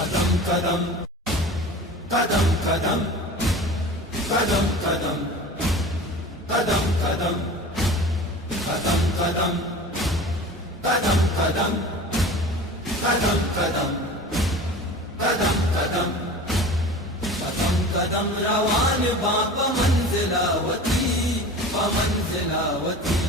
कदम कदम कदम कदम कदम कदम कदम कदम कदम कदम कदम कदम कदम कदम कदम कदम कदम रवान बाप मंजिलावती मंजिलावती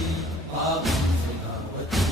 मंजिलावती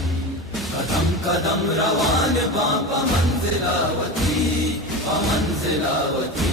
कदम कदम रवान बाप मंजिलावती मंजिलावती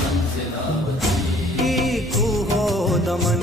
मंजिलावती हो दमन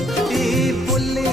पुल्ले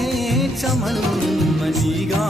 चमन मनीगा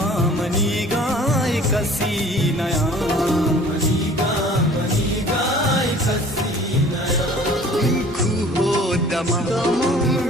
कसी नया मनीगा कसी नया हो दमन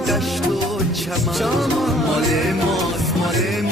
दशतो चमन मले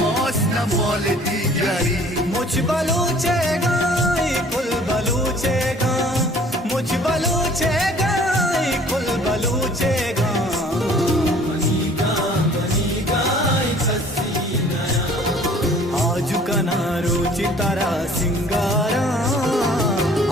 मौस न मौल दिगरी मुझ बलूचे गाय कुल बलूचे गा मुझ बलूचे गाय कुल बलूचे गा आजु कनारो चितारा सिंगारा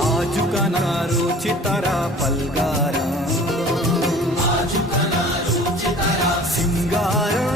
आजु कनारो चितारा पलगारा आजु कनारो चितारा सिंगारा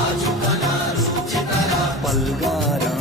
आजु कनारो चितारा पलगारा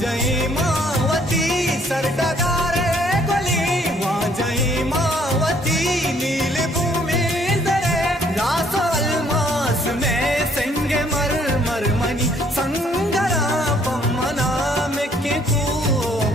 जय मावती सरडगारे गली वहाँ जय मावती नील भूमि जरे रासो अलमास में सिंह मर मर मनी संगरा पम्मना में के को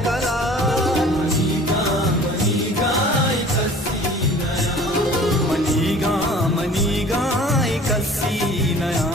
करा मनीगा कसी नया मनीगा कसी नया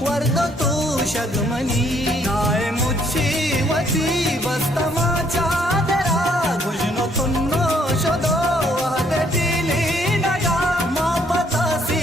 वर्द तो शगमनी नाय मुच्छी वती बस्तमा चादरा भुजनो तुन्नो शदो वहदे दिली नगा मा पता सी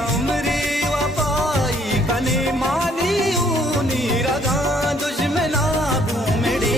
अमरी वपाई कने मानी ऊनी रगा दुश्मना घूमड़ी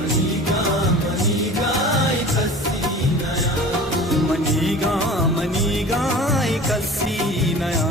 मनीगा कसी नया मनीगा कसी नया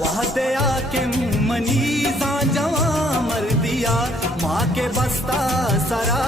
वहदे आके मनीजा जवा मर दिया माँ के बस्ता सरा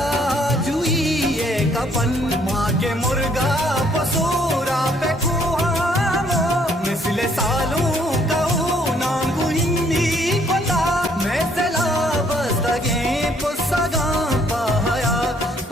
जुई ये कपन माँ के मुर्गा पसूरा पे कुहानो मिसले सालों कहू नांगू हिंदी कोता मैं सेला बस्तगे पुस्सगा पाया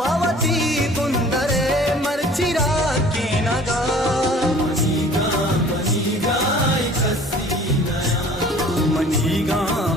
पावती कुंदरे मरचिरा की नगा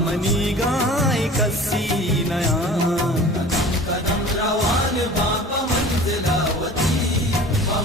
मनीगा कसी नया कदम रवान बाप मंजिलावती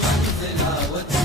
मंजिलावती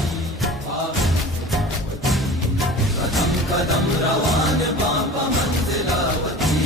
कदम कदम रवान बाप मंजिलावती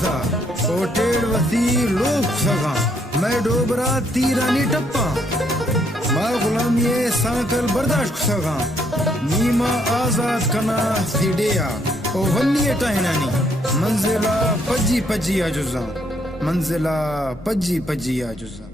सा ओ टेढ़ वसी लोग सगा मैं डोबरा तीरानी टप्पा माँ गुलाम ये सांकल बर्दाश्त सगा नीमा आजाद कना सिडिया ओ वन्नी टहनानी मंजिला पज्जी पज्जी आजुजा मंजिला पज्जी पज्जी आजुजा